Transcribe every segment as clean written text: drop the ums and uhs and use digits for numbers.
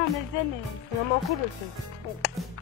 Shameze neza. Amakuru se.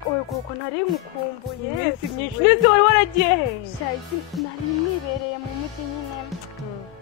Oye koko nari ngukumbuye. Iminsi myinshi. Nese wari waragiye he? Shaiti nari mwibereye mu mujyi nyine.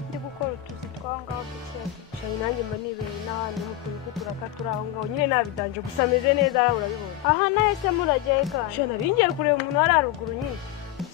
Ndi gukora utuzi twangaho duke. Shayi nanjye mba nibereye n'ahantu mukuru kuturaka turaho ngaho. Nyine nabidanje gusa ameze neza ara urabibona. Aha nahise muragiye kandi. Sha nari ngiye kureba umuntu ari haruguru nyine.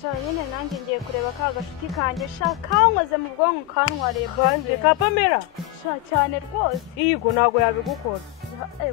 Sha nyine nanjye ngiye kureba ka gashuti kanjye kankoze mu bwonko kantwariye Kanje ka Pamela. Sha cyane rwose. Igo nago yabigukora.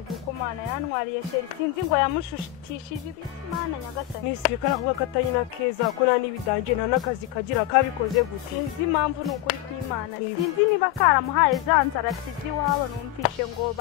Kuko mana yantwariye sheri sinzi ngo yamushushitishije Imana nyagasani. Nisirikara kuvuga katanyina keza ko nani bidanje nta nakazi kagira kabikoze gute. Sinzi impamvu n'ukuri kw'Imana. Sinzi niba karamuhaye zanzara sizi wabo numvishe ngo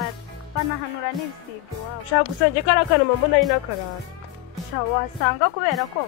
banahanura n'ibisigo wabo. Sha gusanje karakana mama nari nakarara. Sha wasanga kubera ko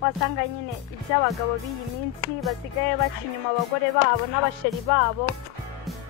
wasanga nyine iby'abagabo b'iyi minsi basigaye baca inyuma abagore babo n'abasheri babo.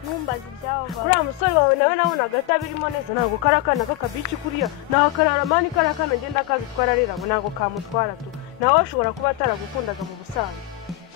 Numbaza ibyabo kuri musore wawe nawe nabonaga atabirimo neza ntago karakana kakabici kuriya nakarara mani karakana ngenda kazi twararira ngo nago kamutwara tu nawe ashobora kuba ataragukundaga mu busanzwe.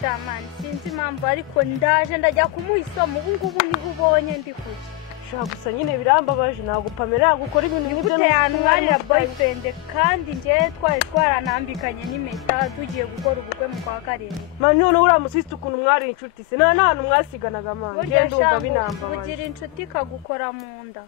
Shamani sinzi impamvu ariko ndaje ndajya kumuhisomo ubu ngubu niho ubonye ndi kujya. Sha gusa nyine birambabaje nago Pamela gukora ibintu nk'ibyo n'umwarira boyfriend kandi nje twaranambikanye n'impeta tugiye gukora ubukwe mu kwa karindwi. Man none uramusiste ukuntu mwari inshuti se nta hantu mwasiganaga man ngende umva binambabaje. Ugira inshuti kagukora mu nda.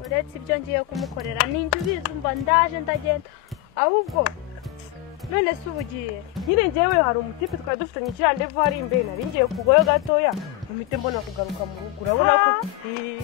Uretse ibyo ngiye kumukorera ninjye ubizumva ndaje ndagenda ahubwo none se ubugiye nyine ngewe hari umutipe twari dufitanye kirandevu hari imbere nari ngiye kugoyo gatoya mumite mbona kugaruka mu rugo urabona ko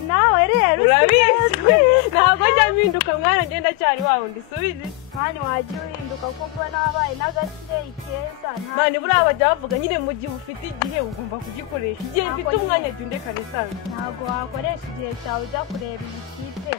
nawe rero urabizi ntabwo njya mpinduka mwana ngenda cyari wawe ndisubize hani wagiye uhinduka kuko nabaye n'agasireyi keza mani buriya bajya bavuga nyine mu gihe ufite igihe ugomba kugikoresha igihe mfite umwanya jya undekane isanzwe ntabwo wakoresha igihe cyawe ujya kureba iyi kipe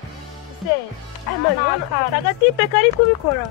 se agatipe kari kubikora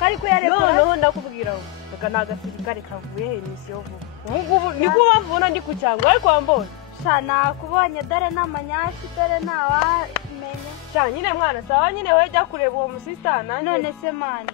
kari kuyarekura noneho ndakubwira ngo reka ni agasirikare kavuye he misiyo vuba ubu ngubu niko bavuna ndi ku cyangwa ariko wambona sha nakubonye dore n'amanyashi dore ntawamenya sha nyine mwana sawa nyine we jya kureba uwo musista nanjye none se mani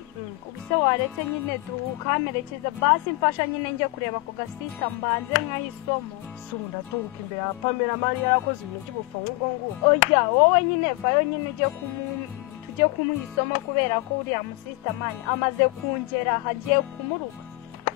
ubu se waretse nyine tukamerekeza basi mfasha nyine njye kureba ku gasista mbanze nk'ahisomo sunda tunguka imbere ya Pamela mani yarakoze ibintu by'ubufa nk'ubwo ngubu oya wowe nyine vayo nyine ujye kumuhisomo kubera ko uriya musista mani amaze kungera hagiye kumuruka.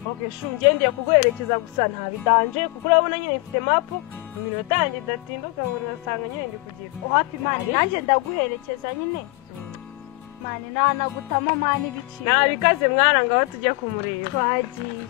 Okay shu ngendeye kuguherekeza gusa nta bidanje kuko urabona nyine mfite map mu minota yanjye datinduka urasanga nyine ndi kugira happy mani nanjye ndaguherekeza nyine mani nanagutamo mani biciro nabikaze mwaranga aho tujye kumureba twagiye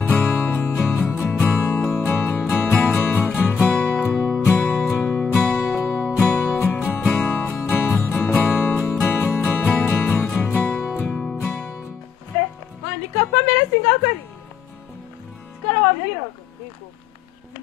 Pamela singakari sikara wabwiraga yego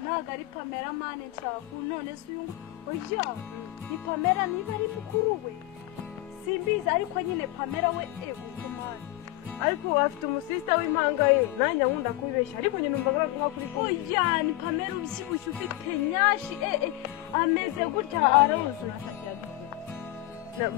ntago ari Pamela mane nshaka none se uyu oya ni Pamela niba ari mukuru we simbiza ariko nyine Pamela we kumana ariko afite umusista w'impanga ye nanya nkunda kubibeshya ariko nyine numva nka kuri ko oya ni Pamela ubyibushye ufite nyashi ameze gutya aruzuye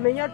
menya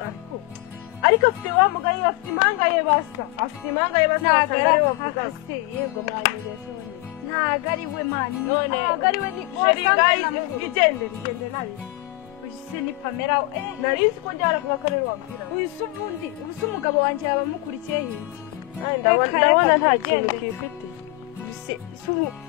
ariko afite wa mugaye afite impanga ye basa afite impanga ye basa nagari bavuga se yego mwanyereze nagari we mani nagari we ni sheringayi igendere nabi se ni Pamela narizi ko njyara ku karere wabwira ubundi umugabo wanjye yabamukurikiye hirya ndabona nta kintu kifite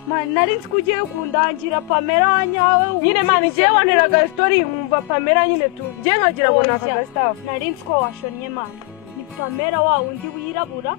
mani narinzi ko ugiye kundangira Pamela nyawe nyine mani ngiye waneraga story nkumva Pamela nyine tugiye nkagira ngo nakaga staff narinzi ko washonnye mani ni Pamela wa wundi wirabura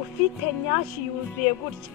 ufite nyashi yuzuye gutya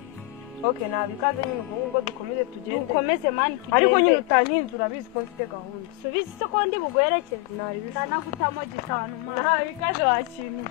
okay nabikaze nyine ubwo dukomeze dukomeze mani ariko nyine utankinzura bizi ko mfite gahunda subizi se ko ndi buguherekeze nari bisa nagutamo gitanu mani nabikaje wakintu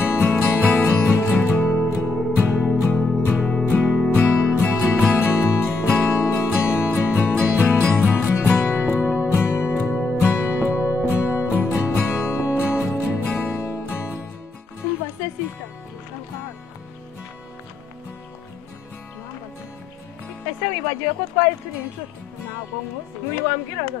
ese wibagiwe ko twari turi inshuti ntabwo nkuzi n'uyu wambwiraga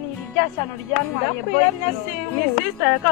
ni iri rya shyano ryantwaye ndakwiyamya boyfriend si ni sister ya ka